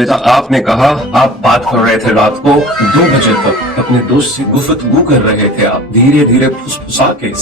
बेटा आपने कहा आप बात कर रहे थे रात को 2 बजे तक अपने दोस्त से गुफ्तगू कर रहे थे, आप धीरे धीरे फुसफुसा के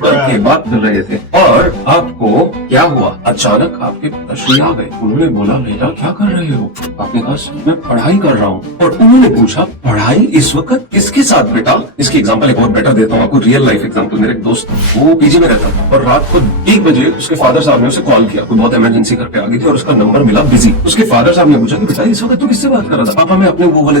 करके बात कर रहे थे और आपको क्या हुआ, अचानक आपके पिताश्री आ गए। उन्होंने बोला बेटा क्या कर रहे हो? आपने कहा सर मैं पढ़ाई कर रहा हूँ। और उन्होंने पूछा पढ़ाई इस वक्त किसके साथ बेटा? इसकी एग्जाम्पल एक और बेटर देता हूँ आपको, रियल लाइफ एग्जाम्पल। मेरे एक दोस्त वो पीजी में रहता था और रात को 1 बजे उसके फादर साहब ने उसे कॉल किया, कोई बहुत इमरजेंसी करके आ गई थी और उसका नंबर मिला बिजी। उसके फादर साहब ने पूछा कि बेटा इस वक्त तू किससे बात कर रहा था? पापा मैं अपने वो वाले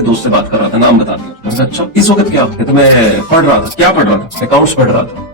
दोस्त से बात कर रहा था, नाम बता दिया। अच्छा इस वक्त क्या? तो मैं पढ़ रहा था। क्या पढ़ रहा था? अकाउंट्स पढ़ रहा था।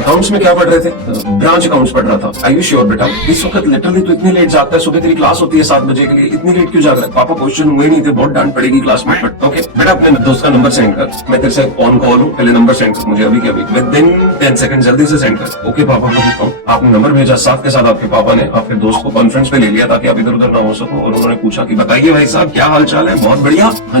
अकाउंट्स में क्या पढ़ रहे थे? ब्रांच अकाउंट्स पढ़ रहा था। आई यू श्योर बेटा? इस वक्त लिटरली तो इतनी लेट जागता है, सुबह तेरी क्लास होती है 7 बजे के लिए, इतनी लेट क्यों जाग रहा है? पापा क्वेश्चन हुए नहीं थे, बहुत डांट पड़ेगी क्लास में। बट ओके बेटा अपने दोस्त का नंबर सेंड कर, मैं तेरे से ऑन कॉल हूँ, पहले नंबर सेंड कर मुझे अभी के अभी, विद इन 10 सेकंड जल्दी से सेंड कर। ओके पापा मैं देता हूँ। आपने नंबर भेजा, साथ के साथ आपके पापा ने आपके दोस्त को कॉन्फ्रेंस पे ले लिया ताकि आप इधर उधर ना हो सको और उन्होंने पूछा कि बताइए भाई साहब क्या हाल चाल है? बहुत बढ़िया, हाँ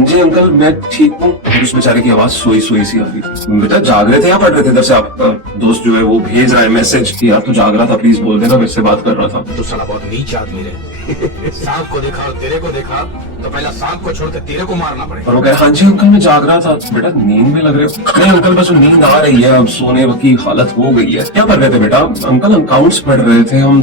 जी अंकल मैं ठीक हूँ। उस बेचारे की आवाज सोई सोई सी आ रही थी। बेटा जाग रहे थे या पढ़ रहे थे? इधर से आपका दोस्त जो है वो भेज रहा है मैसेज कि यार तो जाग रहा था, प्लीज बोल देना, मेरे से बात कर रहा था। तो साला बहुत नीच आदमी है। सांप को देखा और तेरे को देखा तो पहला सांप को छोड़ के तेरे को मारना पड़ेगा। और वो कहे हाँ जी अंकल मैं जाग रहा था। बेटा नींद में लग रहे हो? नहीं अंकल बस नींद आ रही है, अब सोने की हालत हो गई है। क्या कर रहे थे बेटा? अंकल अकाउंट्स पढ़ रहे थे। हम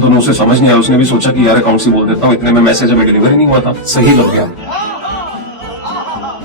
दोनों से समझ नहीं आया, उसने भी सोचा कि यार अकाउंट्स ही बोल देता हूँ, इतने में मैसेज हमें डिलीवरी नहीं हुआ था, सही लग गया।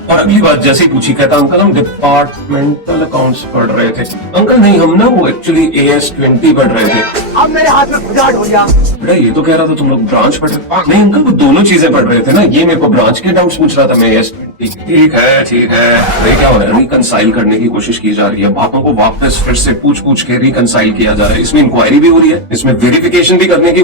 और अगली बात जैसे ही पूछी, कहता अंकल हम डिपार्टमेंटल अकाउंट्स पढ़ रहे थे। अंकल नहीं हम ना वो एक्चुअली AS20 पढ़ रहे थे। अब मेरे हाथ में खुदाट हो गया। बेटा ये तो कह रहा था तुम लोग ब्रांच पढ़ रहे। नहीं अंकल वो दोनों चीजें पढ़ रहे थे ना, ये मेरे को ब्रांच के डाउट्स पूछ रहा था मैं AS20। ठीक है ठीक है। ये क्या हो रहा है? रिकंसाइल करने की कोशिश की जा रही है, बातों को वापस फिर से पूछ के रिकंसाइल किया जा रहा है। इसमें इंक्वायरी भी हो रही है, इसमें वेरिफिकेशन भी करने की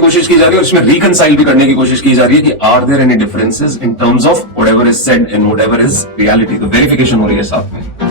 कोशिश की जा रही है और इसमें रिकंसाइल भी करने की कोशिश की जा रही है कि are there any differences in terms of whatever is said and whatever is reality. तो वेरिफिकेशन हो रही है साथ में।